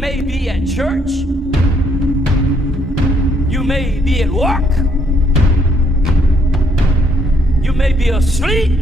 may be at church. You may be at work. You may be asleep.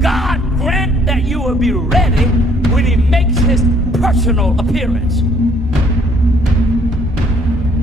God grant that you will be ready when he makes his personal appearance.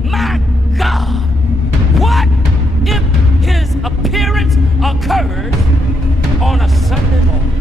My God, what if his appearance occurs on a Sunday morning?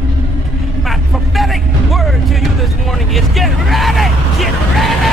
My prophetic word to you this morning is get ready! Get ready!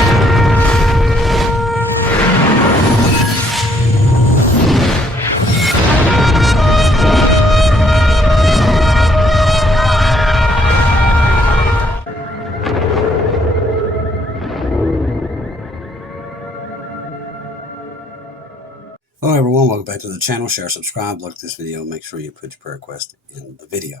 Hello everyone, welcome back to the channel. Share, subscribe, like this video, make sure you put your prayer request in the video.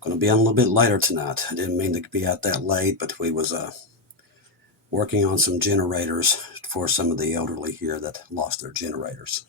Going to be on a little bit later tonight. I didn't mean to be out that late, but we was working on some generators for some of the elderly here that lost their generators.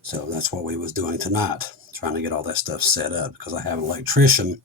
So that's what we was doing tonight, trying to get all that stuff set up because I have an electrician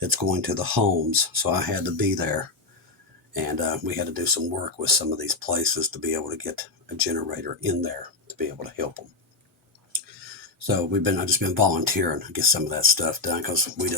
that's going to the homes, so I had to be there. And we had to do some work with some of these places to be able to get a generator in there to be able to help them. So I've just been volunteering to get some of that stuff done because we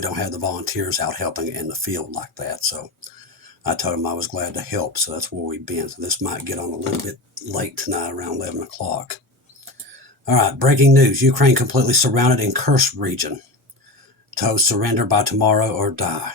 don't have the volunteers out helping in the field like that. So I told them I was glad to help. So that's where we've been. So this might get on a little bit late tonight around 11 o'clock. All right, breaking news. Ukraine completely surrounded in Kursk region. Told surrender by tomorrow or die.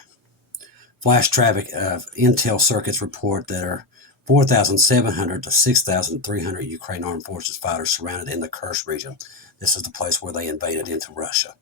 Flash traffic of intel circuits report that are 4,700 to 6,300 Ukraine armed forces fighters surrounded in the Kursk region. This is the place where they invaded into Russia.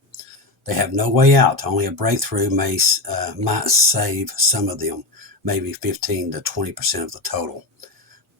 They have no way out. Only a breakthrough might save some of them, maybe 15 to 20% of the total.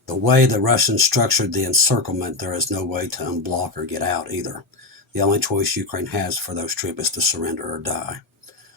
The way the Russians structured the encirclement, there is no way to unblock or get out either. The only choice Ukraine has for those troops is to surrender or die.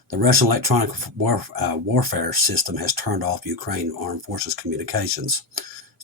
The Russian electronic warfare system has turned off Ukraine armed forces communications.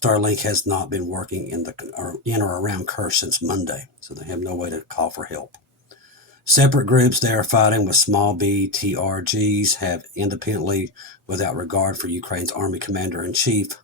Starlink has not been working in or around Kursk since Monday, so they have no way to call for help. Separate groups they are fighting with small BTRGs have independently, without regard for Ukraine's army commander-in-chief,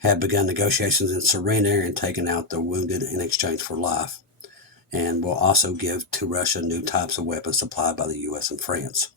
have begun negotiations in surrendering and taking out the wounded in exchange for life, and will also give to Russia new types of weapons supplied by the U.S. and France.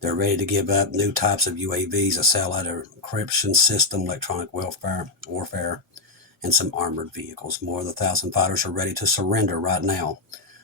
They're ready to give up new types of UAVs, a satellite encryption system, electronic warfare, and some armored vehicles. More than 1,000 fighters are ready to surrender right now.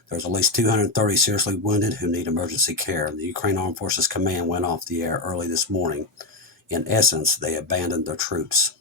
There's at least 230 seriously wounded who need emergency care. The Ukraine Armed Forces Command went off the air early this morning. In essence, they abandoned their troops.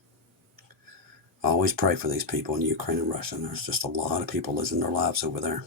I always pray for these people in Ukraine and Russia. There's just a lot of people losing their lives over there.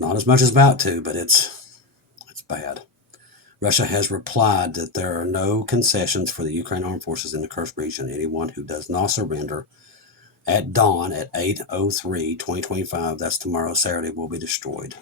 Not as much as about to, but it's bad. Russia has replied that there are no concessions for the Ukraine armed forces in the Kursk region. Anyone who does not surrender at dawn at 8:03/2025, that's tomorrow, Saturday, will be destroyed.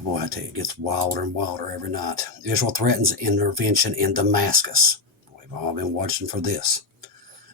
Boy, I tell you, it gets wilder and wilder every night. Israel threatens intervention in Damascus. We've all been watching for this.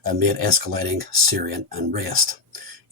Amid escalating Syrian unrest,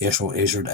Israel issued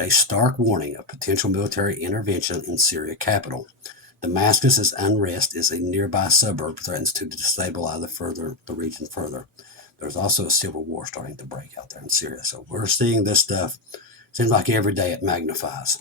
a stark warning of potential military intervention in Syria capital. Damascus's unrest is a nearby suburb, threatens to destabilize the region further. There's also a civil war starting to break out there in Syria. So we're seeing this stuff. Seems like every day it magnifies.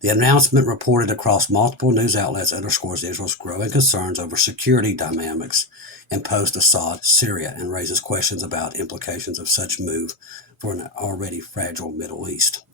The announcement, reported across multiple news outlets, underscores Israel's growing concerns over security dynamics in post-Assad Syria and raises questions about implications of such move for an already fragile Middle East.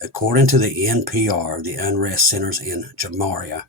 According to the NPR, the unrest centers in Jamaria,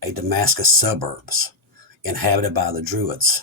a Damascus suburbs inhabited by the Druze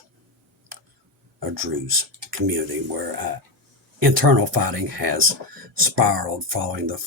community, where internal fighting has spiraled following the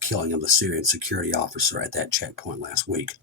killing of the Syrian security officer at that checkpoint last week.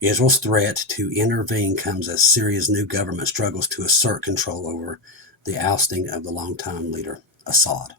Israel's threat to intervene comes as Syria's new government struggles to assert control over the ousting of the longtime leader, Assad.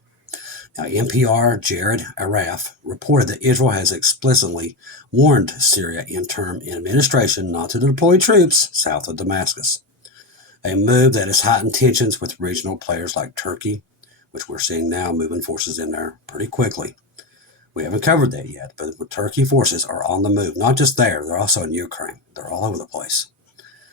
Now, NPR Jared Araf reported that Israel has explicitly warned Syria interim administration not to deploy troops south of Damascus, a move that has heightened tensions with regional players like Turkey, which we're seeing now moving forces in there pretty quickly, We haven't covered that yet, but the Turkey forces are on the move. Not just there, they're also in Ukraine. They're all over the place,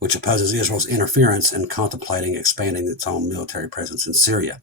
which opposes Israel's interference in contemplating expanding its own military presence in Syria.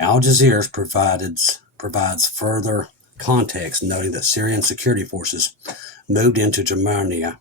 Al Jazeera provides further context, noting that Syrian security forces moved into Germania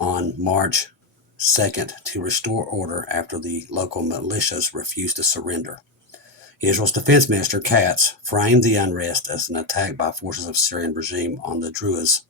on March 2nd to restore order after the local militias refused to surrender. Israel's defense minister, Katz, framed the unrest as an attack by forces of Syrian regime on the Druze,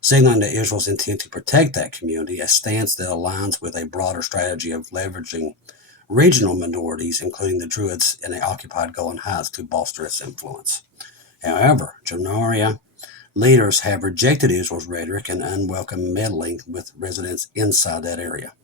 signaling that Israel's intent to protect that community, a stance that aligns with a broader strategy of leveraging regional minorities, including the Druids in the occupied Golan Heights, to bolster its influence. However, Germania leaders have rejected Israel's rhetoric and unwelcome meddling with residents inside that area.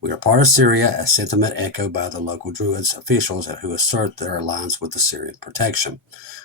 We are part of Syria, a sentiment echoed by the local Druids officials who assert their alliance with the Syrian protection.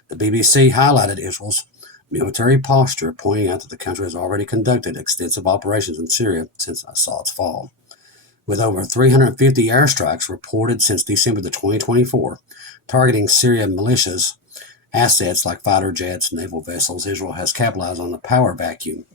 The BBC highlighted Israel's military posture, pointing out that the country has already conducted extensive operations in Syria since Assad's fall. With over 350 airstrikes reported since December 2024, targeting Syrian militias, assets like fighter jets, naval vessels, Israel has capitalized on the power vacuum.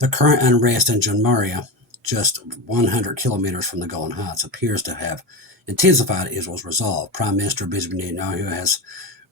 The current unrest in Germania, just 100 kilometers from the Golan Heights, appears to have intensified Israel's resolve. Prime Minister Benjamin Netanyahu has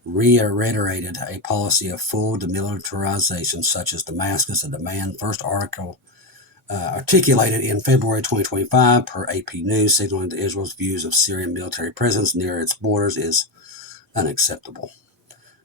reiterated a policy of full demilitarization, such as Damascus, a demand first articulated in February 2025 per AP News, signaling that Israel's views of Syrian military presence near its borders is unacceptable.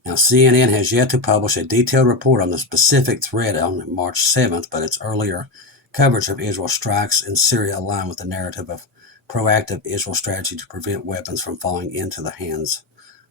Now, CNN has yet to publish a detailed report on the specific threat on March 7th, but its earlier coverage of Israel's strikes in Syria aligned with the narrative of proactive Israel strategy to prevent weapons from falling into the hands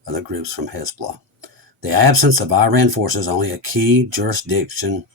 of the groups from Hezbollah. The absence of Iran forces, only a key jurisdiction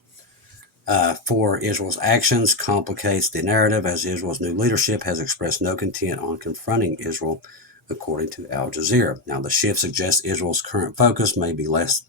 for Israel's actions, complicates the narrative, as Israel's new leadership has expressed no content on confronting Israel, according to Al Jazeera. Now, the shift suggests Israel's current focus may be less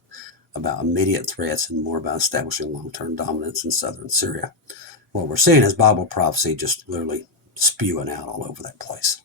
about immediate threats and more about establishing long-term dominance in southern Syria. What we're seeing is Bible prophecy just literally spewing out all over that place.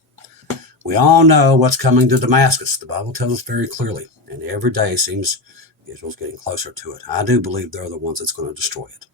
We all know what's coming to Damascus. The Bible tells us very clearly, and every day seems Israel's getting closer to it. I do believe they're the ones that's going to destroy it.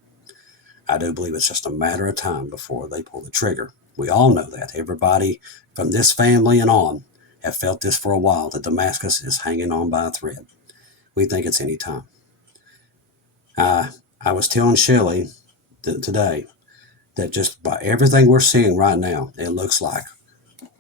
I do believe it's just a matter of time before they pull the trigger. We all know that. Everybody from this family and on have felt this for a while, that Damascus is hanging on by a thread. We think it's any time. I was telling Shelley today that just by everything we're seeing right now, it looks like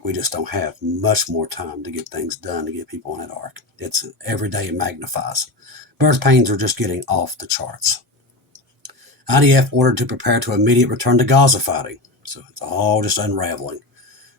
we just don't have much more time to get things done, to get people on that ark. It's every day it magnifies. Birth pains are just getting off the charts. IDF ordered to prepare to immediate return to Gaza fighting. So it's all just unraveling.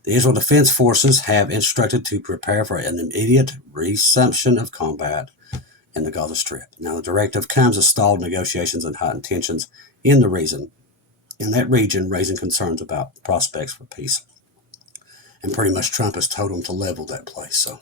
The Israel Defense Forces have instructed to prepare for an immediate resumption of combat in the Gaza Strip. Now, the directive comes as stalled negotiations and heightened tensions in that region, raising concerns about prospects for peace. And pretty much Trump has told them to level that place. So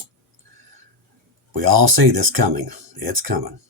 we all see this coming. It's coming.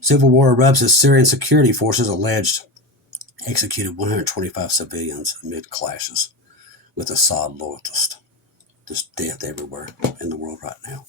Civil war erupts as Syrian security forces alleged executed 125 civilians amid clashes with Assad loyalists. Just death everywhere in the world right now.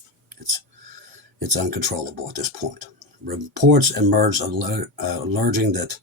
It's uncontrollable at this point. Reports emerged alleging that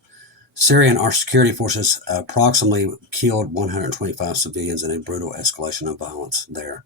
Syrian security forces approximately killed 125 civilians in a brutal escalation of violence there.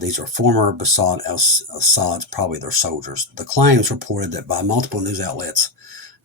These are former Bashar al-Assad's, probably their soldiers. The claims reported that by multiple news outlets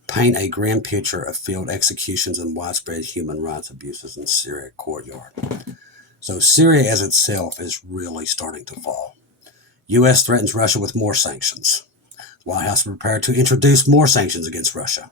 paint a grim picture of field executions and widespread human rights abuses in Syria courtyard. So Syria as itself is really starting to fall. U.S. threatens Russia with more sanctions. The White House is prepared to introduce more sanctions against Russia.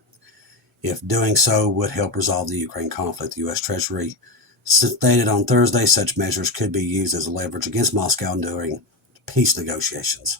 If doing so would help resolve the Ukraine conflict, the U.S. Treasury stated on Thursday such measures could be used as leverage against Moscow during peace negotiations.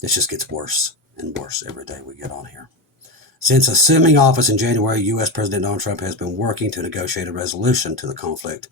This just gets worse and worse every day we get on here. Since assuming office in January, U.S. President Donald Trump has been working to negotiate a resolution to the conflict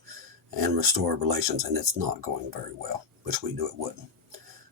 and restore relations, and it's not going very well, which we knew it wouldn't.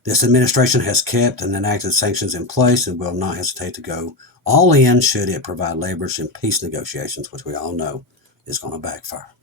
This administration has kept and enacted sanctions in place and will not hesitate to go all in should it provide leverage in peace negotiations, which we all know is going to backfire.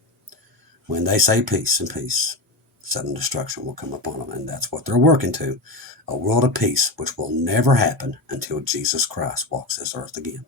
When they say peace and peace, sudden destruction will come upon them. And that's what they're working to, a world of peace, which will never happen until Jesus Christ walks this earth again.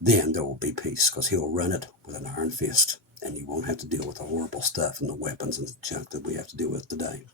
Then there will be peace, because he'll run it with an iron fist, and you won't have to deal with the horrible stuff and the weapons and junk that we have to deal with today.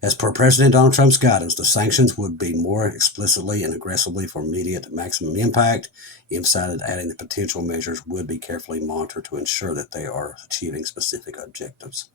As per President Donald Trump's guidance, the sanctions would be more explicitly and aggressively for immediate maximum impact, emphasized adding the potential measures would be carefully monitored to ensure that they are achieving specific objectives.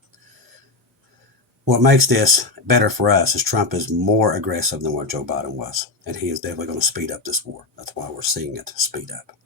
What makes this better for us is Trump is more aggressive than what Joe Biden was, and he is definitely going to speed up this war. That's why we're seeing it speed up.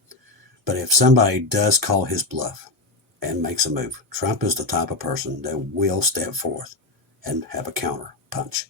But if somebody does call his bluff and makes a move, Trump is the type of person that will step forth and have a counter punch.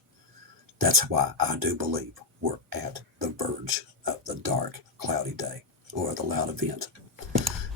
That's why I do believe we're at the verge of the dark, cloudy day, or the loud event.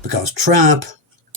Because Trump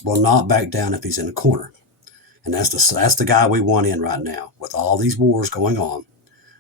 will not back down if he's in the corner. And that's the guy we want in right now, with all these wars going on.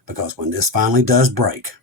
Because when this finally does break,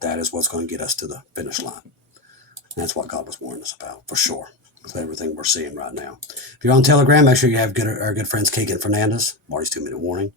that is what's going to get us to the finish line. And that's what God was warning us about, for sure, with everything we're seeing right now. If you're on Telegram, make sure you have our good friends Keegan Fernandez, Marty's 2-minute warning,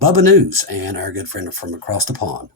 Bubba News, and our good friend from across the pond,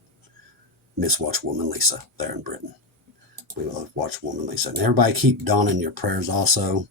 Miss Watchwoman Lisa, there in Britain. We love Watchwoman Lisa. And everybody keep Dawn in your prayers also.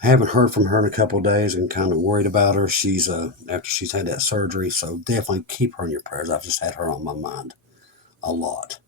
I haven't heard from her in a couple of days and kind of worried about her. She's after she's had that surgery, so definitely keep her in your prayers. I've just had her on my mind a lot,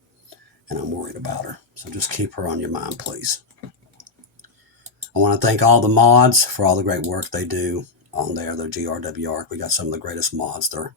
and I'm worried about her. So just keep her on your mind, please. I want to thank all the mods for all the great work they do on there. They're GRWR. We got some of the greatest mods. They're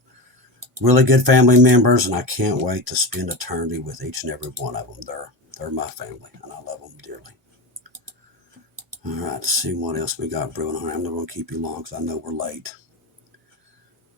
really good family members, and I can't wait to spend eternity with each and every one of them. They're my family, and I love them dearly. All right, let's see what else we got brewing on. I'm not going to keep you long because I know we're late.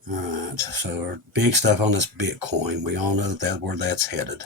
All right, so our big stuff on this Bitcoin. We all know that where that's headed.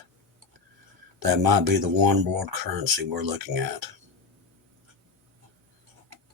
That might be the one world currency we're looking at.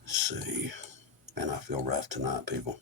Let's see. Man, I feel rough tonight, people.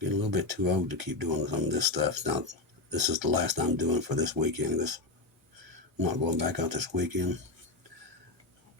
Getting a little bit too old to keep doing some of this stuff. Now, this is the last I'm doing for this weekend. I'm not going back out this weekend.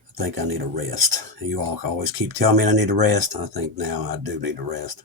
I think I need a rest. You all always keep telling me I need a rest. I think now I do need a rest.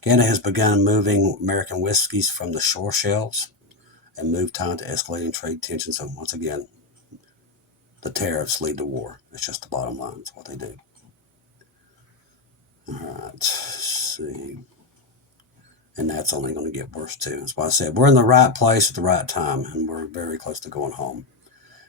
Canada has begun moving American whiskeys from the shore shelves and moved time to escalating trade tensions. And once again, the tariffs lead to war. It's just the bottom line. It's what they do. All right, let's see. And that's only going to get worse too. That's why I said we're in the right place at the right time, and we're very close to going home.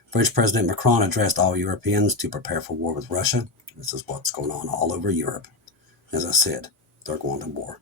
French President Macron addressed all Europeans to prepare for war with Russia. This is what's going on all over Europe. As I said, they're going to war.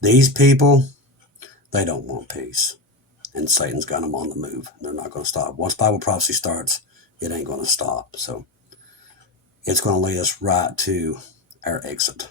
These people, they don't want peace. And Satan's got them on the move. They're not going to stop. Once Bible prophecy starts, it ain't going to stop. So it's going to lead us right to our exit.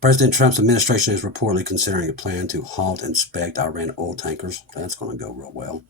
President Trump's administration is reportedly considering a plan to halt and inspect Iran oil tankers. That's going to go real well.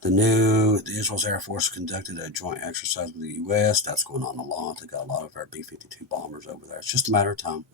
The Israel's Air Force conducted a joint exercise with the U.S. That's going on a lot. They got a lot of our B-52 bombers over there. It's just a matter of time.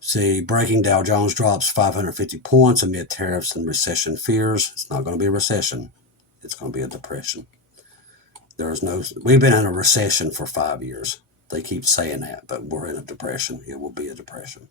See, breaking Dow Jones drops 550 points amid tariffs and recession fears. It's not going to be a recession. It's going to be a depression. We've been in a recession for 5 years. They keep saying that, but we're in a depression. It will be a depression.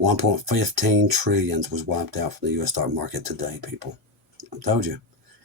1.15 trillion was wiped out from the U.S. stock market today, people. I told you.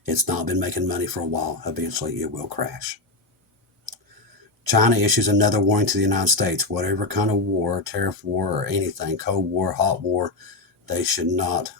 It's not been making money for a while. Eventually, it will crash. China issues another warning to the United States. Whatever kind of war, tariff war, or anything, Cold War, hot war, they should not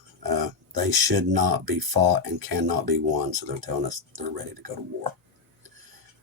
be fought and cannot be won. So they're telling us they're ready to go to war.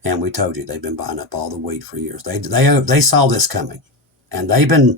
And we told you they've been buying up all the wheat for years. They saw this coming, and they've not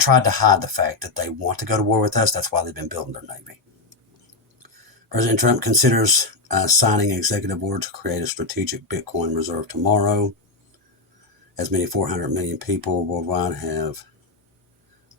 tried to hide the fact that they want to go to war with us. That's why they've been building their navy. President Trump considers signing an executive order to create a strategic Bitcoin reserve tomorrow. As many 400 million people worldwide have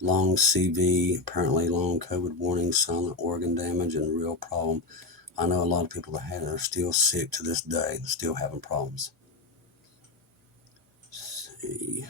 long CV, apparently long COVID warnings, silent organ damage, and real problem. I know a lot of people that had it are still sick to this day, still having problems. Let's see.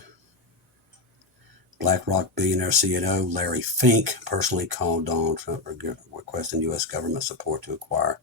BlackRock billionaire CEO Larry Fink personally called Donald Trump requesting U.S. government support to acquire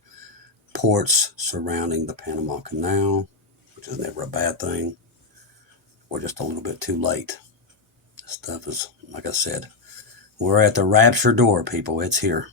ports surrounding the Panama Canal, which is never a bad thing. We're just a little bit too late. Stuff is, like I said, we're at the rapture door, people. It's here.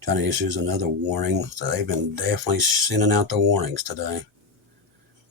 China issues another warning. So they've been definitely sending out the warnings today.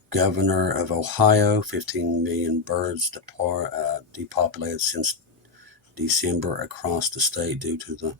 Governor of Ohio, 15 million birds depopulated since December across the state due to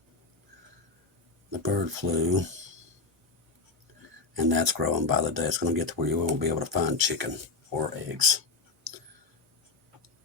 the bird flu. And that's growing by the day. It's going to get to where you won't be able to find chicken or eggs.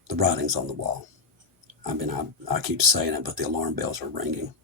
The writing's on the wall. I mean, I keep saying it, but the alarm bells are ringing.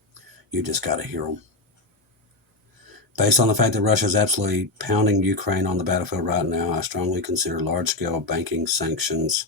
You just got to hear them. Based on the fact that Russia is absolutely pounding Ukraine on the battlefield right now, I strongly consider large-scale banking sanctions,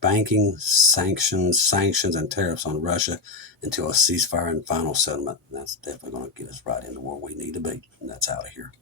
banking sanctions, and tariffs on Russia until a ceasefire and final settlement. That's definitely going to get us right into where we need to be, and that's out of here.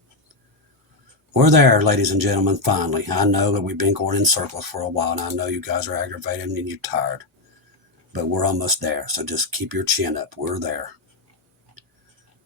We're there, ladies and gentlemen, finally. I know that we've been going in circles for a while, and I know you guys are aggravated and you're tired, but we're almost there, so just keep your chin up. We're there.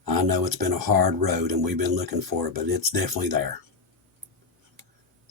I know it's been a hard road, and we've been looking for it, but it's definitely there.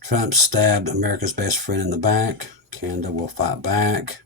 Trump stabbed America's best friend in the back. Canada will fight back.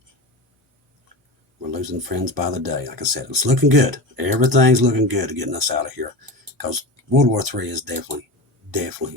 We're losing friends by the day. Like I said, it's looking good. Everything's looking good to getting us out of here, because World War III is definitely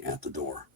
at the door.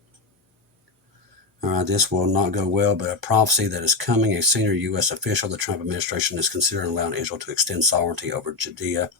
All right, this will not go well, but a prophecy that is coming. A senior U.S. official, the Trump administration is considering allowing Israel to extend sovereignty over Judea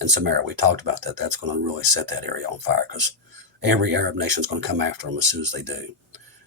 and Samaria. We talked about that. That's going to really set that area on fire, because every Arab nation is going to come after them as soon as they do.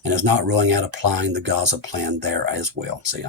And it's not ruling out applying the Gaza plan there as well. See,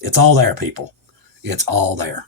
it's all there, people. It's all there.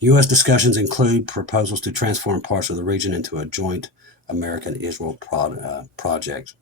U.S. discussions include proposals to transform parts of the region into a joint American-Israel project.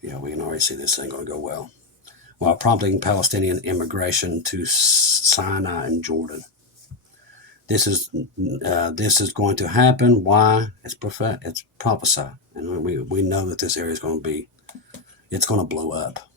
Yeah, we can already see this thing going to go well. While prompting Palestinian immigration to Sinai and Jordan. This is going to happen. Why? It's prophesied. And we know that this area is going to be, it's going to blow up.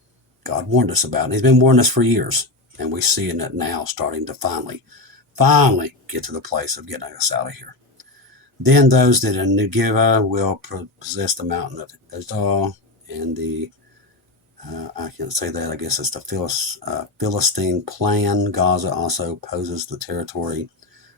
God warned us about it. He's been warning us for years. And we're seeing it now starting to finally get to the place of getting us out of here. Then those that in Negev will possess the mountain of Israel and the, I can't say that, I guess it's the Philistine plan. Gaza also poses the territory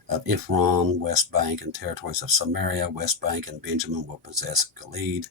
of Ephraim, West Bank, and territories of Samaria. West Bank and Benjamin will possess Gilead.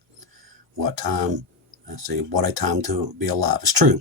What a time to be alive. It's true.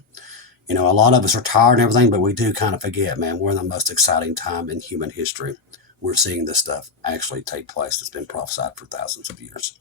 You know, a lot of us are tired and everything, but we do kind of forget, man, we're in the most exciting time in human history. We're seeing this stuff actually take place that's been prophesied for thousands of years.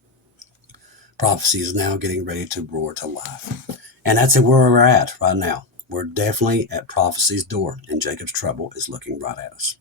Prophecy is now getting ready to roar to life. And that's where we're at right now. We're definitely at prophecy's door, and Jacob's trouble is looking right at us.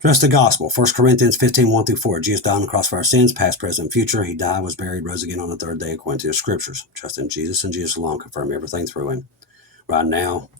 Trust the gospel. 1 Corinthians 15, 1-4. Jesus died on the cross for our sins, past, present, and future. He died, was buried, rose again on the third day according to the scriptures. Trust in Jesus and Jesus alone. Confirm everything through him. Right now,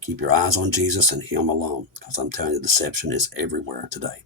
keep your eyes on Jesus and him alone, because I'm telling you, deception is everywhere today.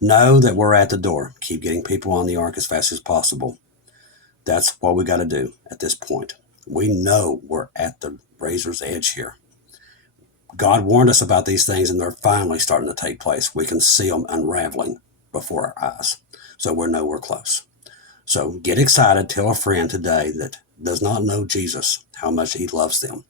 Know that we're at the door. Keep getting people on the ark as fast as possible. That's what we got to do at this point. We know we're at the razor's edge here. God warned us about these things, and they're finally starting to take place. We can see them unraveling before our eyes. So we know we're close. So get excited. Tell a friend today that does not know Jesus how much he loves them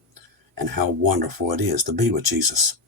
and how wonderful it is to be with Jesus,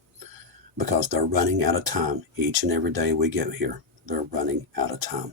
because they're running out of time. Each and every day we get here, they're running out of time.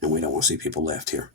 And we don't want to see people left here.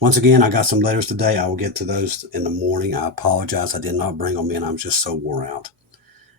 Once again, I got some letters today. I will get to those in the morning. I apologize. I did not bring them in. I'm just so worn out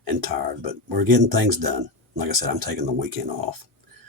and tired. But we're getting things done. Like I said, I'm taking the weekend off.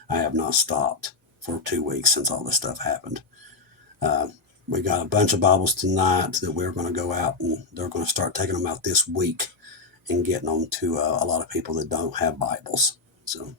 I have not stopped for 2 weeks since all this stuff happened. We got a bunch of Bibles tonight that we're going to go out, and they're going to start taking them out this week and getting them to a lot of people that don't have Bibles. So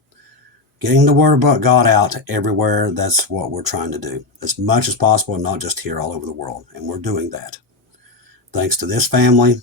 getting the Word of God out everywhere, that's what we're trying to do. As much as possible, and not just here, all over the world. And we're doing that. Thanks to this family,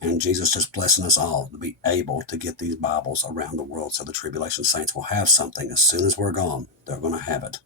and Jesus just blessing us all to be able to get these Bibles around the world, so the tribulation saints will have something. As soon as we're gone, they're going to have it.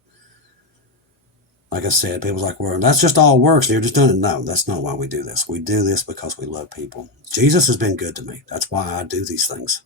Like I said, people's like, well, that's just all works. You're just doing it. No, that's not why we do this. We do this because we love people. Jesus has been good to me. That's why I do these things.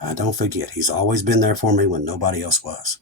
I don't forget. He's always been there for me when nobody else was.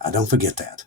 I don't forget that.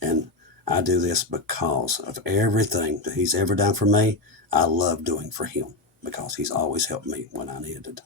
And I do this because of everything that he's ever done for me. I love doing for him because he's always helped me when I needed it.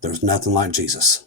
There's nothing like Jesus,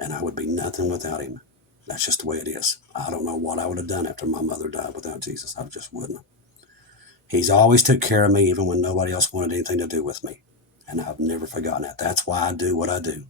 and I would be nothing without him. That's just the way it is. I don't know what I would have done after my mother died without Jesus. I just wouldn't. He's always took care of me even when nobody else wanted anything to do with me. And I've never forgotten that. That's why I do what I do,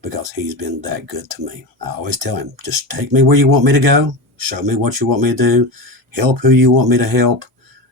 because he's been that good to me. I always tell him, just take me where you want me to go. Show me what you want me to do. Help who you want me to help.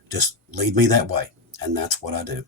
Just lead me that way. And that's what I do.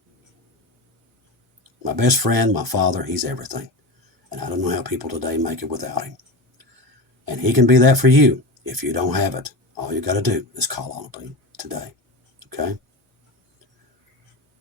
My best friend, my father, he's everything. And I don't know how people today make it without him. And he can be that for you. If you don't have it, all you got to do is call on him today. Okay?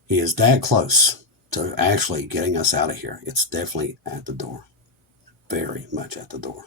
He is that close to actually getting us out of here. It's definitely at the door. Very much at the door.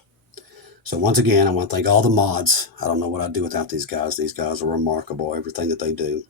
So once again, I want to thank all the mods. I don't know what I'd do without these guys. These guys are remarkable, everything that they do.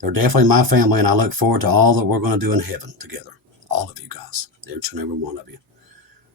They're definitely my family, and I look forward to all that we're going to do in heaven together. All of you guys, each and every one of you.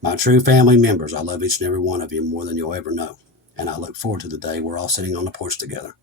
My true family members, I love each and every one of you more than you'll ever know. And I look forward to the day we're all sitting on the porch together.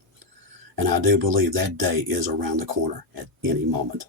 And I do believe that day is around the corner at any moment.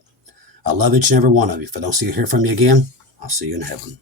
I love each and every one of you. If I don't see you hear from you again, I'll see you in heaven.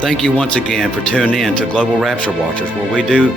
Thank you once again for tuning in to Global Rapture Watchers, where we do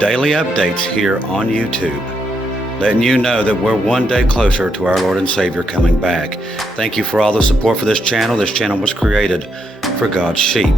daily updates here on YouTube, letting you know that we're one day closer to our Lord and Savior coming back. Thank you for all the support for this channel. This channel was created for God's sheep,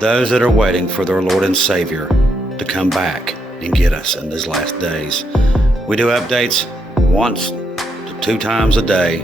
those that are waiting for their Lord and Savior to come back and get us in these last days. We do updates once to 2 times a day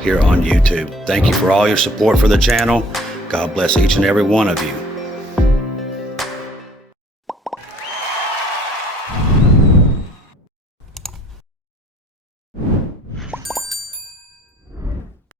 here on YouTube. Thank you for all your support for the channel. God bless each and every one of you.